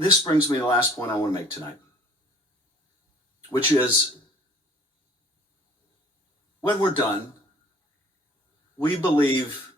this brings me to the last point I want to make tonight, which is when we're done, we believe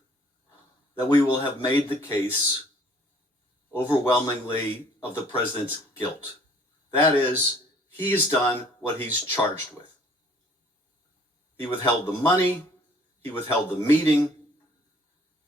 that we will have made the case overwhelmingly of the president's guilt. That is, he's done what he's charged with. He withheld the money, he withheld the meeting,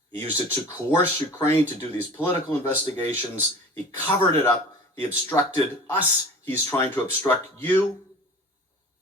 he used it to coerce Ukraine to do these political investigations, he covered it up, he obstructed us, he's trying to obstruct you,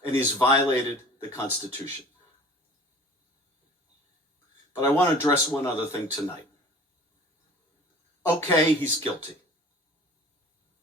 and he's violated the Constitution. But I want to address one other thing tonight. Okay, he's guilty.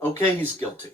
Okay, he's guilty.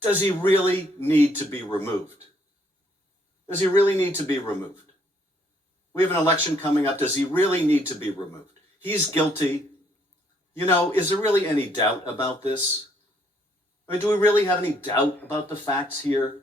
Does he really need to be removed? Does he really need to be removed? We have an election coming up. Does he really need to be removed? He's guilty. You know, is there really any doubt about this? I mean, do we really have any doubt about the facts here?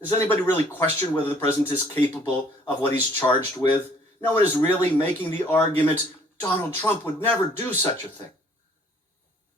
Does anybody really question whether the president is capable of what he's charged with? No one is really making the argument Donald Trump would never do such a thing.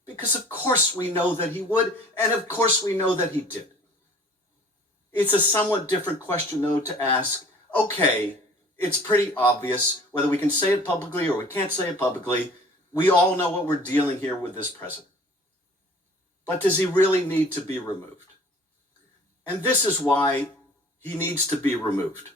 Because of course we know that he would, and of course we know that he did. It's a somewhat different question, though, to ask, okay, it's pretty obvious, whether we can say it publicly or we can't say it publicly, we all know what we're dealing here with this president. But does he really need to be removed? And this is why he needs to be removed.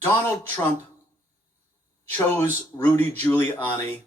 Donald Trump chose Rudy Giuliani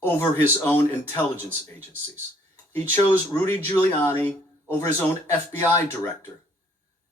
over his own intelligence agencies. He chose Rudy Giuliani over his own FBI director.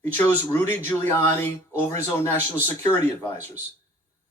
He chose Rudy Giuliani over his own national security advisors.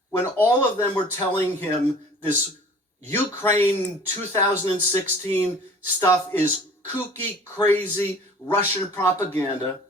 When all of them were telling him this Ukraine 2016 stuff is kooky, crazy Russian propaganda,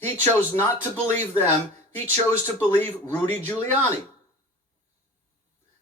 he chose not to believe them. He chose to believe Rudy Giuliani.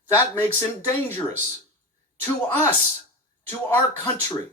That makes him dangerous to us, to our country.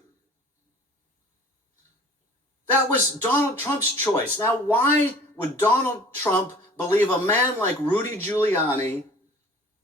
That was Donald Trump's choice. Now, why would Donald Trump believe a man like Rudy Giuliani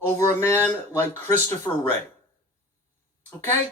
over a man like Christopher Wray? Okay?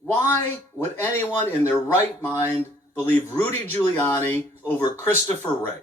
Why would anyone in their right mind believe Rudy Giuliani over Christopher Wray?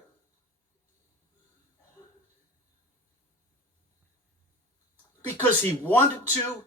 Because he wanted to,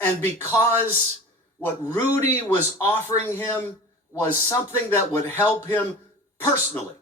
and because what Rudy was offering him was something that would help him personally.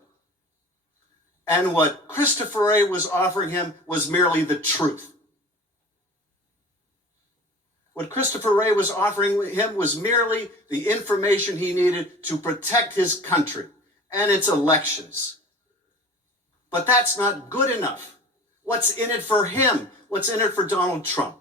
And what Christopher Wray was offering him was merely the truth. What Christopher Wray was offering him was merely the information he needed to protect his country and its elections. But that's not good enough. What's in it for him? What's in it for Donald Trump?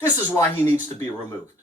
This is why he needs to be removed.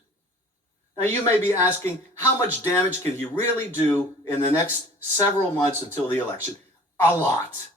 Now, you may be asking, how much damage can he really do in the next several months until the election? A lot.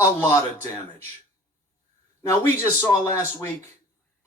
A lot of damage. Now, we just saw last week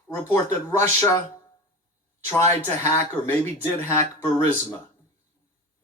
a report that Russia tried to hack, or maybe did hack, Burisma.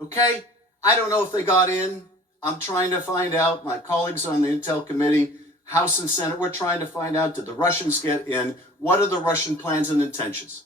Okay? I don't know if they got in. I'm trying to find out. My colleagues on the Intel Committee, House and Senate, we're trying to find out, did the Russians get in? What are the Russian plans and intentions?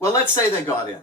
Well, let's say they got in.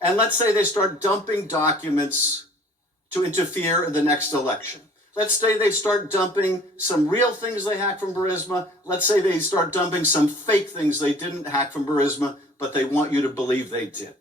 And let's say they start dumping documents to interfere in the next election. Let's say they start dumping some real things they hacked from Burisma. Let's say they start dumping some fake things they didn't hack from Burisma, but they want you to believe they did.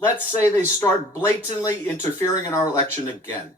Let's say they start blatantly interfering in our election again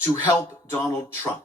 to help Donald Trump.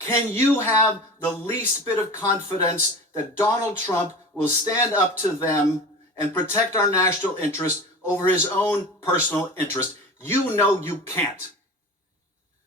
Can you have the least bit of confidence that Donald Trump will stand up to them and protect our national interest over his own personal interest? You know you can't,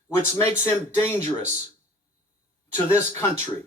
which makes him dangerous to this country.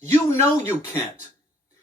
You know you can't.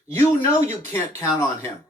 You know you can't count on him.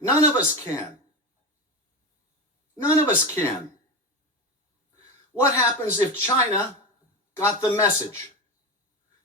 None of us can. None of us can. What happens if China got the message?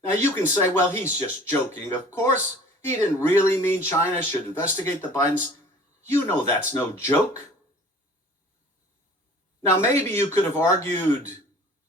Now, you can say, well, he's just joking. Of course, he didn't really mean China should investigate the Bidens. You know that's no joke. Now, maybe you could have argued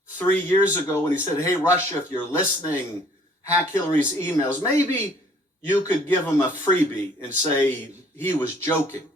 3 years ago when he said, hey, Russia, if you're listening, hack Hillary's emails. Maybe you could give him a freebie and say he was joking.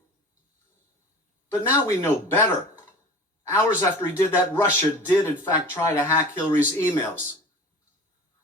But now we know better. Hours after he did that, Russia did in fact try to hack Hillary's emails.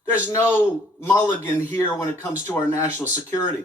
There's no mulligan here when it comes to our national security.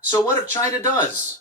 So what if China does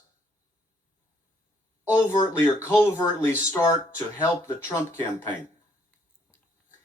overtly or covertly start to help the Trump campaign?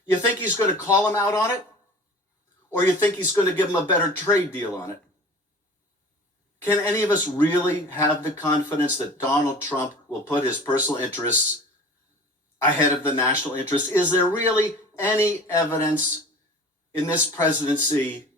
You think he's going to call him out on it? Or you think he's going to give him a better trade deal on it? Can any of us really have the confidence that Donald Trump will put his personal interests ahead of the national interest? Is there really any evidence in this presidency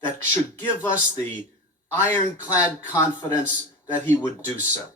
that should give us the ironclad confidence that he would do so?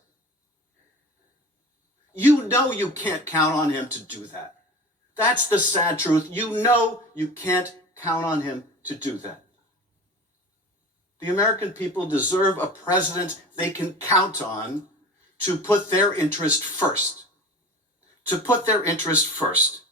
You know you can't count on him to do that. That's the sad truth. You know you can't count on him to do that. The American people deserve a president they can count on to put their interest first. To put their interest first.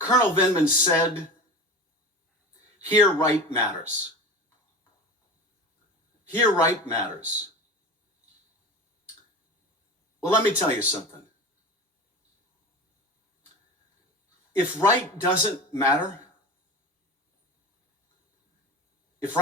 Colonel Vindman said, "Here right matters." Here right matters. Well, let me tell you something. If right doesn't matter, it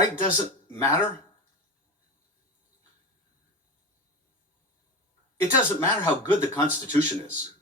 doesn't matter how good the Constitution is.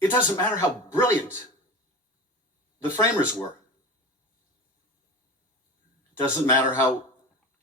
It doesn't matter how brilliant the framers were. It doesn't matter how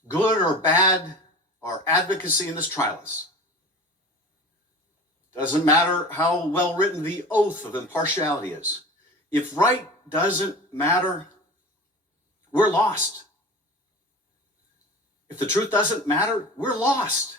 good or bad our advocacy in this trial is. It doesn't matter how well written the oath of impartiality is. If right doesn't matter, we're lost. If the truth doesn't matter, we're lost.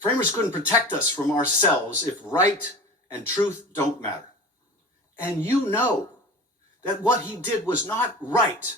Framers couldn't protect us from ourselves if right and truth don't matter. And you know that what he did was not right.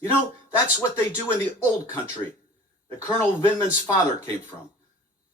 You know, that's what they do in the old country that Colonel Vindman's father came from,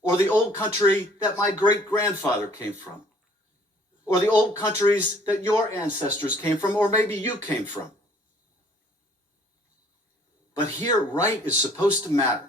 or the old country that my great-grandfather came from, or the old countries that your ancestors came from, or maybe you came from. But here, right is supposed to matter.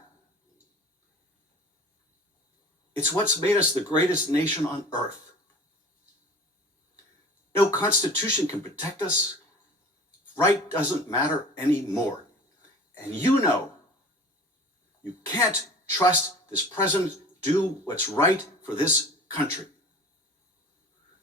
It's what's made us the greatest nation on earth. No constitution can protect us. Right doesn't matter anymore. And you know you can't trust this president to do what's right for this country.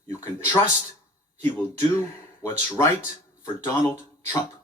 You can trust he will do what's right for Donald Trump.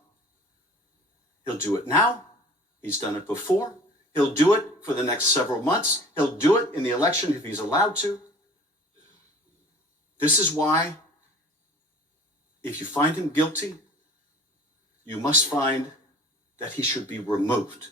He'll do it now. He's done it before. He'll do it for the next several months. He'll do it in the election if he's allowed to. This is why, if you find him guilty, you must find that he should be removed.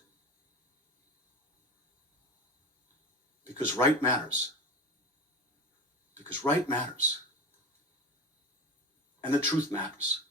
Because right matters. Because right matters. And the truth matters.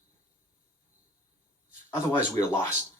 Otherwise, we are lost.